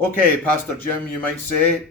Okay, Pastor Jim, you might say,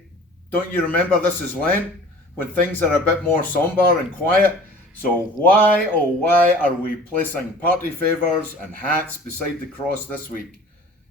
don't you remember this is Lent, when things are a bit more sombre and quiet? So why, oh why, are we placing party favours and hats beside the cross this week?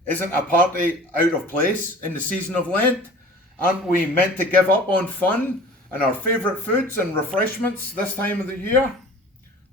Isn't a party out of place in the season of Lent? Aren't we meant to give up on fun and our favourite foods and refreshments this time of the year?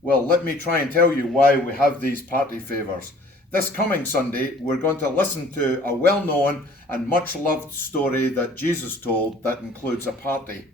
Well, let me try and tell you why we have these party favours. This coming Sunday, we're going to listen to a well-known and much-loved story that Jesus told that includes a party.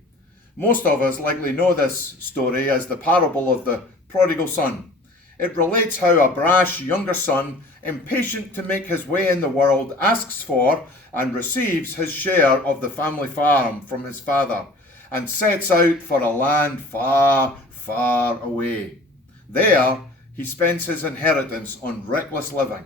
Most of us likely know this story as the parable of the prodigal son. It relates how a brash younger son, impatient to make his way in the world, asks for and receives his share of the family farm from his father and sets out for a land far, far away. There, he spends his inheritance on reckless living.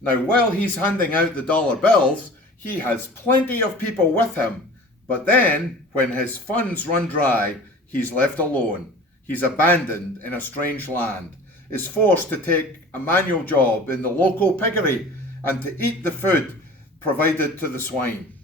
Now, while he's handing out the dollar bills, he has plenty of people with him. But then, when his funds run dry, he's left alone. He's abandoned in a strange land, is forced to take a manual job in the local piggery and to eat the food provided to the swine.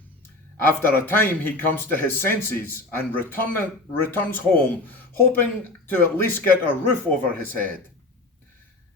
After a time, he comes to his senses and returns home, hoping to at least get a roof over his head.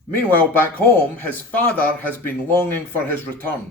Meanwhile, back home, his father has been longing for his return.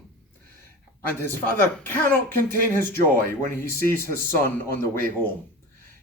And his father cannot contain his joy when he sees his son on the way home.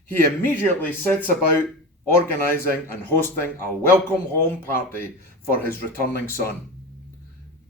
He immediately sets about organising and hosting a welcome home party for his returning son.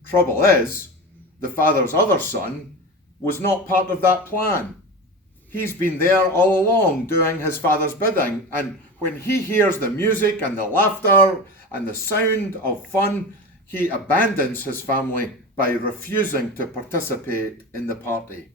Trouble is, the father's other son was not part of that plan. He's been there all along doing his father's bidding, and when he hears the music and the laughter and the sound of fun, he abandons his family by refusing to participate in the party.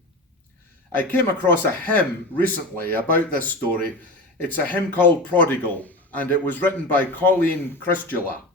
I came across a hymn recently about this story. It's a hymn called Prodigal, and it was written by Colleen Christula.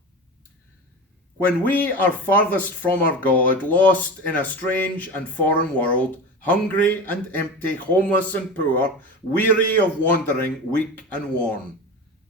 When we are farthest from our God, lost in a strange and foreign world, hungry and empty, homeless and poor, weary of wandering, weak and worn,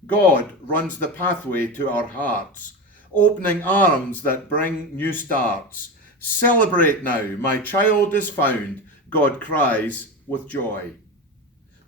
God runs the pathway to our hearts, opening arms that bring new starts. Celebrate now, my child is found, God cries with joy.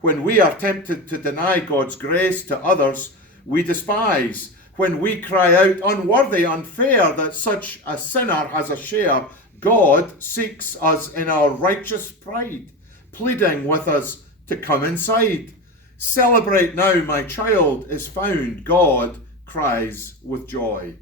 When we are tempted to deny God's grace to others we despise, when we cry out unworthy, unfair, that such a sinner has a share, God seeks us in our righteous pride, pleading with us to come inside. Celebrate now, my child is found, God cries with joy.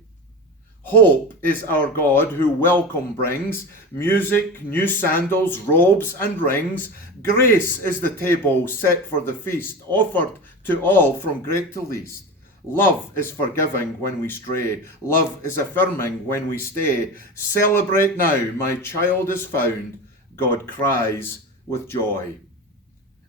Hope is our God who welcome brings, music, new sandals, robes and rings. Grace is the table set for the feast, offered to all from great to least. Love is forgiving when we stray. Love is affirming when we stay. Celebrate now, my child is found. God cries with joy.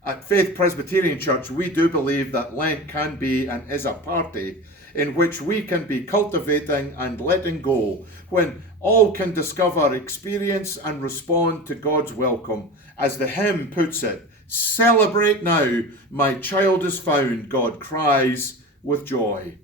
At Faith Presbyterian Church, we do believe that Lent can be and is a party in which we can be cultivating and letting go, when all can discover, experience and respond to God's welcome. As the hymn puts it, celebrate now, my child is found, God cries with joy.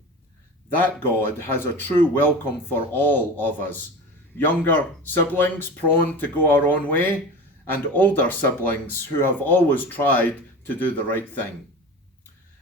That God has a true welcome for all of us. Younger siblings prone to go our own way, and older siblings who have always tried to do the right thing.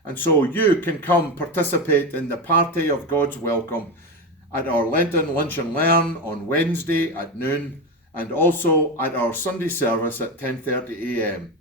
And so you can come participate in the party of God's welcome at our Lenten Lunch and Learn on Wednesday at noon, and also at our Sunday service at 10:30 a.m.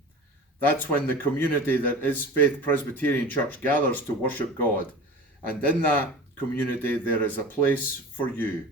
That's when the community that is Faith Presbyterian Church gathers to worship God. And in that community there is a place for you.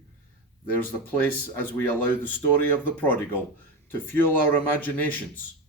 There's the place as we allow the story of the prodigal to fuel our imaginations,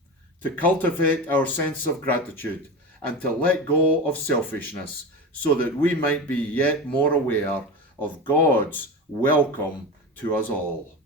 to cultivate our sense of gratitude, and to let go of selfishness, so that we might be yet more aware of God's welcome to us all.